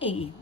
Hey,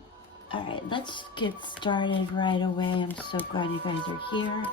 all right, let's get started right away. I'm so glad you guys are here.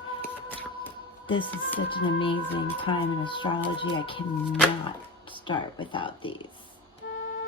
This is such an amazing time in astrology. I cannot start without these.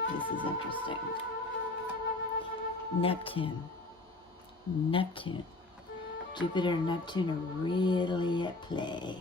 This is interesting. Neptune. Jupiter and Neptune are really at play.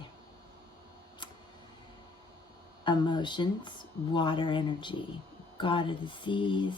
Emotions, water energy, god of the seas.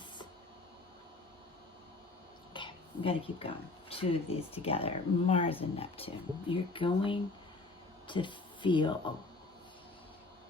Okay, we gotta keep going. Two of these together, Mars and Neptune. You're going to feel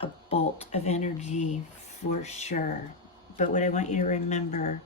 a bolt of energy for sure. But what I want you to remember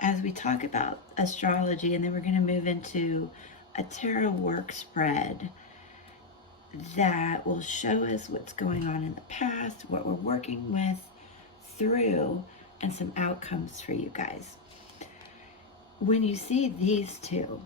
as we talk about astrology, and then we're going to move into a tarot work spread that will show us what's going on in the past, what we're working with through, and some outcomes for you guys. When you see these two,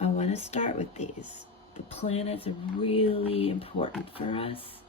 I want to start with these. The planets are really important for us,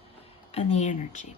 and the energy.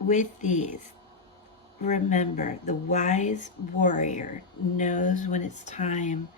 With these, remember, the wise warrior knows when it's time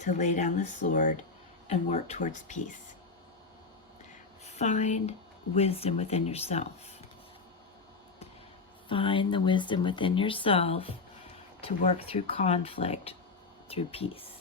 to lay down the sword and work towards peace. Find wisdom within yourself. Find the wisdom within yourself to work through conflict, through peace.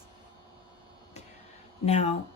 Now,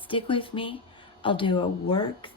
stick with me. I'll do a work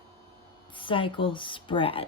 cycle spread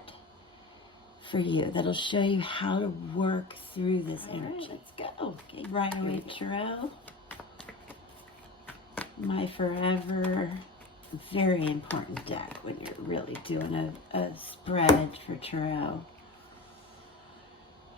for you that'll show you how to work through this energy. Let's go. Okay, Waite Tarot. My forever, very important deck when you're really doing a spread for tarot.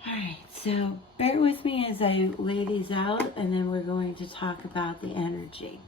Alright, so bear with me as I lay these out, and then we're going to talk about the energy.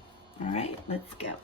Alright, let's go.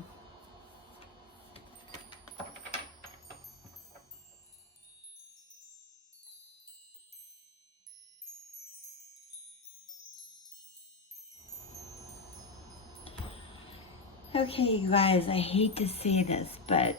Okay, you guys, I hate to say this, but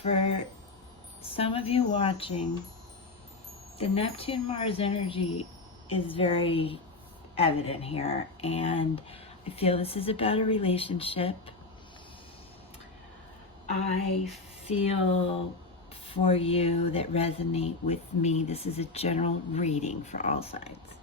for some of you watching, the Neptune-Mars energy is very evident here, and I feel this is about a relationship. I feel for you that resonate with me. This is a general reading for all sides.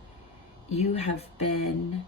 You have been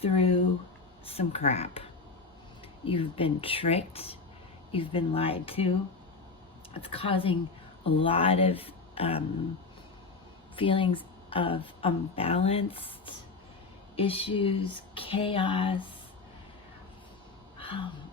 through some crap. You've been tricked. You've been lied to. It's causing a lot of feelings of unbalanced issues, chaos,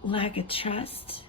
lack of trust,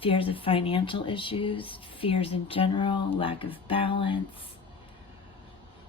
fears of financial issues, fears in general, lack of balance.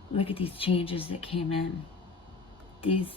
Look at these changes that came in. These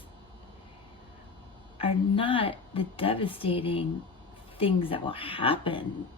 are not the devastating things that will happen.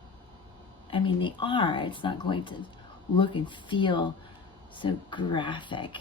I mean, they are. It's not going to look and feel so graphic.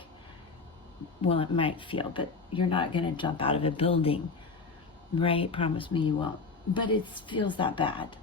Well, it might feel, but you're not going to jump out of a building, right? Promise me you won't. But it feels that bad.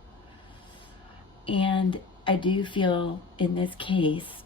And I do feel in this case,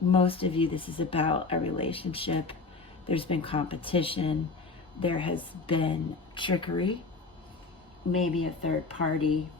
most of you, this is about a relationship. There's been competition. There has been trickery, maybe a third party.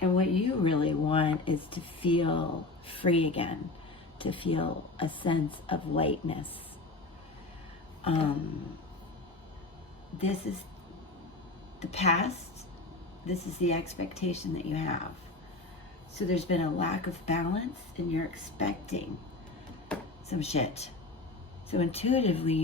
And what you really want is to feel free again, to feel a sense of lightness. This is the past. This is the expectation that you have. So there's been a lack of balance, and you're expecting some shit. So intuitively,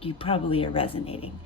you probably are resonating.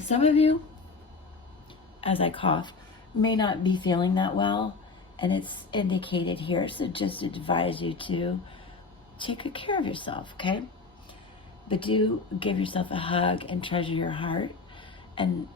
Some of you, as I cough, may not be feeling that well, and it's indicated here, so just advise you to take good care of yourself, okay? But do give yourself a hug and treasure your heart, and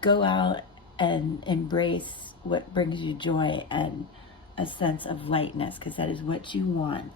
go out and embrace what brings you joy and a sense of lightness, because that is what you want.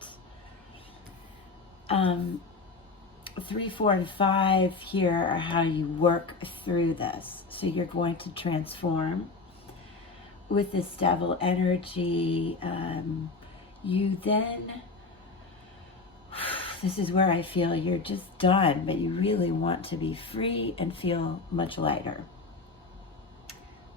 3, 4, and 5 here are how you work through this. So you're going to transform with this devil energy. You then This is where I feel you're just done, but you really want to be free and feel much lighter.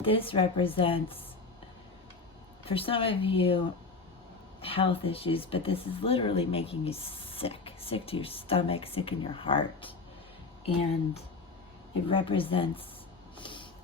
This represents, for some of you, health issues, but this is literally making you sick. Sick to your stomach, sick in your heart. And it represents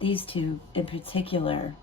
these two in particular,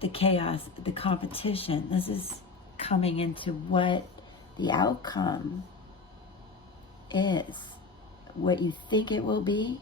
the chaos, the competition. This is coming into what the outcome is, what you think it will be,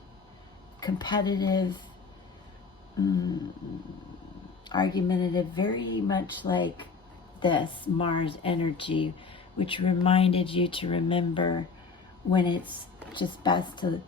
competitive, argumentative, very much like this Mars energy, which reminded you to remember when it's just best to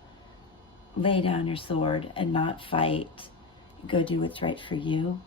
lay down your sword and not fight, go do what's right for you.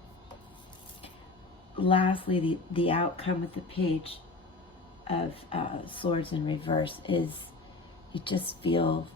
Lastly, the outcome with the Page of Swords in reverse is you just feel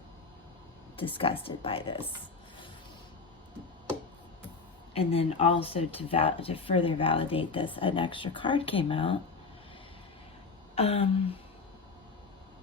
disgusted by this. And then also to further validate this, an extra card came out,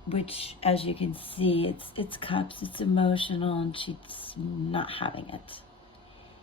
which, as you can see, it's cups, it's emotional, and she's not having it.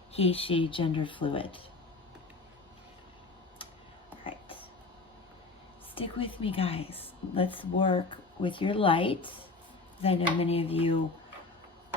He, she, gender fluid. All right. Stick with me, guys. Let's work with your light, because I know many of you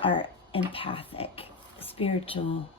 are empathic, spiritual,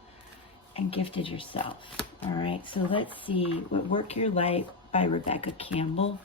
and gifted yourself. All right, so let's see. Work Your Light by Rebecca Campbell.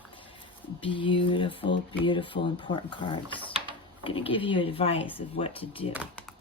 Beautiful, beautiful, important cards. I'm going to give you advice of what to do.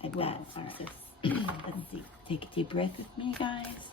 I bet. All right, let's see. Take a deep breath with me, guys.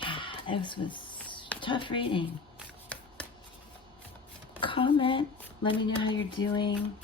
Yeah, this was tough reading. Comment. Let me know how you're doing.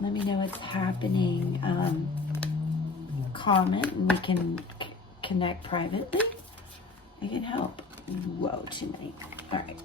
Let me know what's happening. Comment and we can connect privately. I can help. Whoa, too many. All right.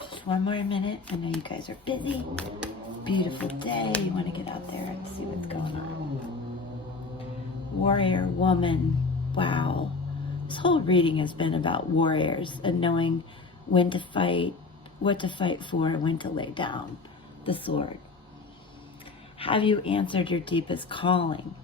Just one more minute. I know you guys are busy. Beautiful day. You want to get out there and see what's going on. Warrior, woman. Wow. This whole reading has been about warriors and knowing when to fight, what to fight for, and when to lay down the sword. Have you answered your deepest calling?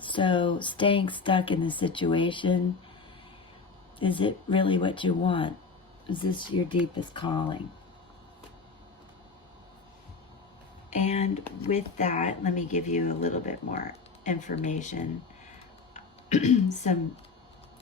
So staying stuck in the situation, is it really what you want? Is this your deepest calling? And with that, let me give you a little bit more information, some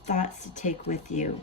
thoughts to take with you.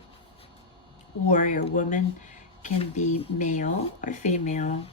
Warrior woman can be male or female.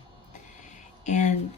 And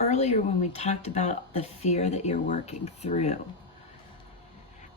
earlier when we talked about the fear that you're working through,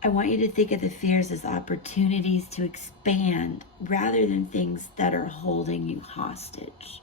I want you to think of the fears as opportunities to expand rather than things that are holding you hostage.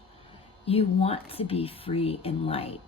You want to be free and light.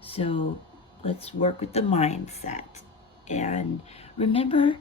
So let's work with the mindset. And remember,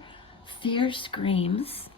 fear screams,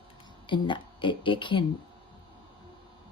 and it can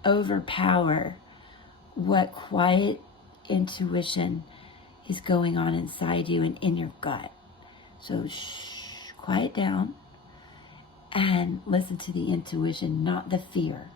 overpower what quiet intuition is going on inside you and in your gut. So quiet down and listen to the intuition, not the fear,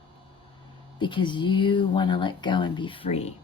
because you want to let go and be free.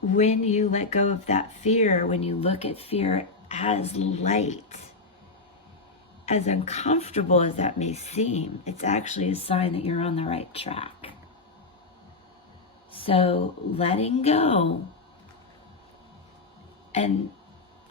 When you let go of that fear, when you look at fear as light, as uncomfortable as that may seem, it's actually a sign that you're on the right track. So letting go and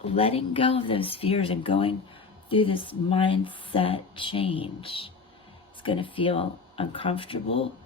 letting go of those fears and going through this mindset change, it's going to feel uncomfortable,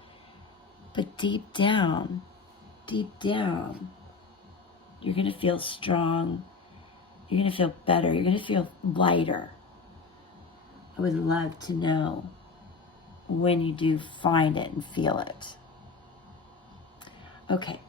but deep down, you're going to feel strong. You're going to feel better. You're going to feel lighter. I would love to know when you do find it and feel it. Okay.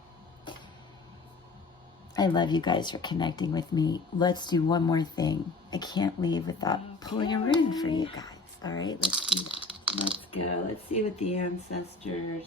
I love you guys for connecting with me. Let's do one more thing. I can't leave without pulling a rune for you guys. All right, let's do that. Let's go. Let's see what the ancestors'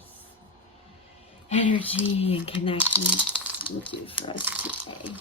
energy and connections will do for us today.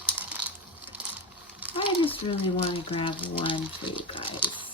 I just really want to grab one for you guys.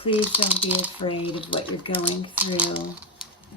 Please don't be afraid of what you're going through.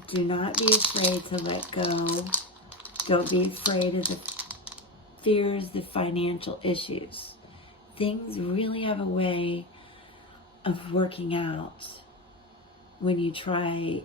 Do not be afraid to let go. Don't be afraid of the fears, the financial issues. Things really have a way of working out when you try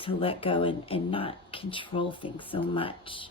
to let go and not control things so much.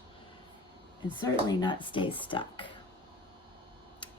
And certainly not stay stuck.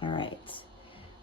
All right.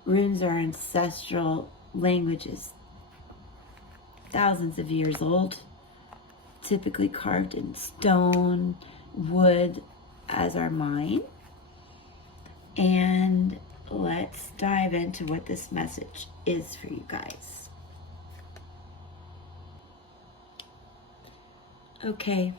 Runes are ancestral languages, thousands of years old, typically carved in stone, wood, as are mine. And let's dive into what this message is for you guys. Okay,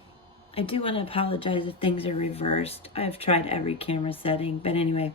I do want to apologize if things are reversed. I've tried every camera setting, but anyway,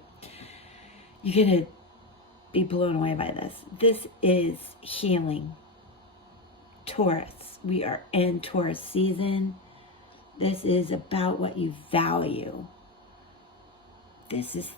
you're going to be blown away by this. This is healing. Taurus. We are in Taurus season. This is about what you value. This is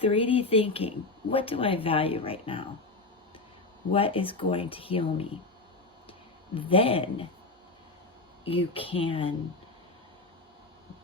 3D thinking. What do I value right now? What is going to heal me? Then you can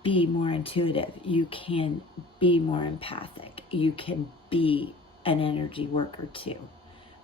be more intuitive. You can be more empathic. You can be an energy worker too.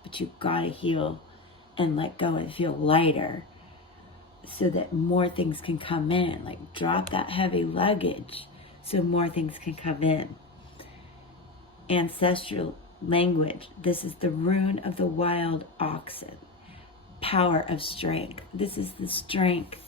But you've got to heal and let go and feel lighter so that more things can come in. Like drop that heavy luggage so more things can come in. Ancestral language. This is the rune of the wild oxen. Power of strength. This is the strength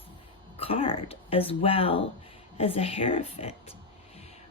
card as well as a Hierophant.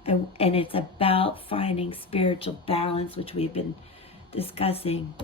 And it's about finding spiritual balance, which we've been discussing.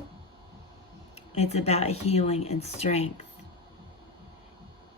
It's about healing and strength.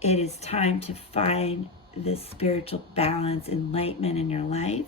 It is time to find this spiritual balance, enlightenment in your life.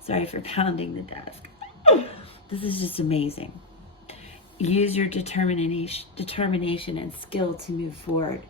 Sorry for pounding the desk. This is just amazing. Use your determination and skill to move forward.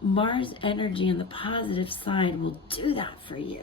Mars energy on the positive side will do that for you.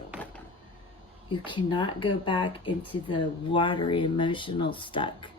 You cannot go back into the watery, emotional stuck.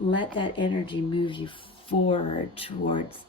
Let that energy move you forward towards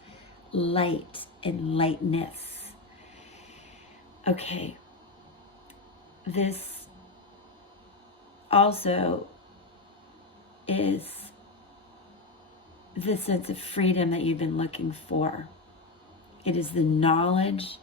light and lightness. Okay. This also is the sense of freedom that you've been looking for. It is the knowledge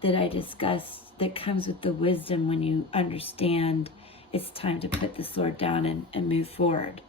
that I discussed that comes with the wisdom when you understand it's time to put the sword down and move forward.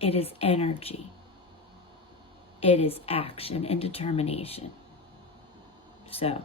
It is energy. It is action and determination. So,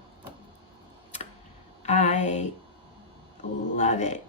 I love it,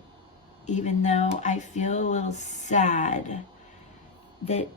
even though I feel a little sad that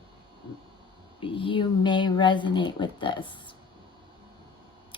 you may resonate with this.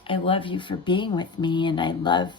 I love you for being with me, and I love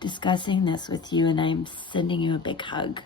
discussing this with you, and I'm sending you a big hug.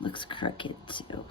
Looks crooked too.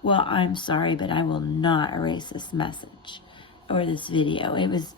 Well, I'm sorry, but I will not erase this message or this video. It was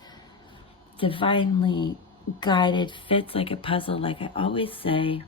divinely guided, fits like a puzzle, like I always say.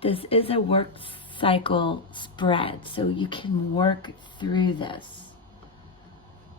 This is a work cycle spread, so you can work through this.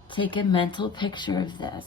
Take a mental picture of this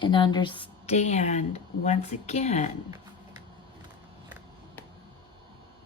and understand, once again,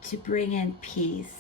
to bring in peace,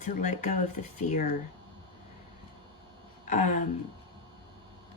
to let go of the fear,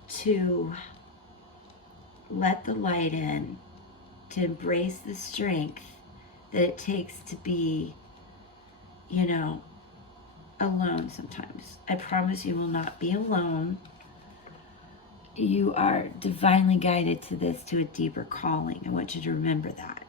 to let the light in, to embrace the strength that it takes to be, alone sometimes. I promise you will not be alone. You are divinely guided to this, to a deeper calling. I want you to remember that.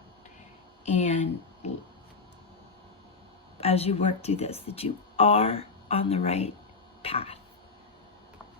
And as you work through this, that you are on the right path.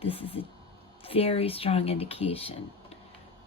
This is a very strong indication.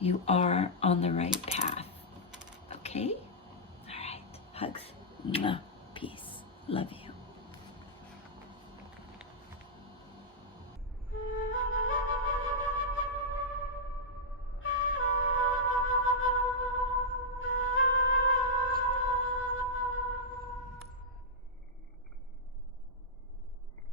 You are on the right path. Okay? All right. Hugs. Mwah.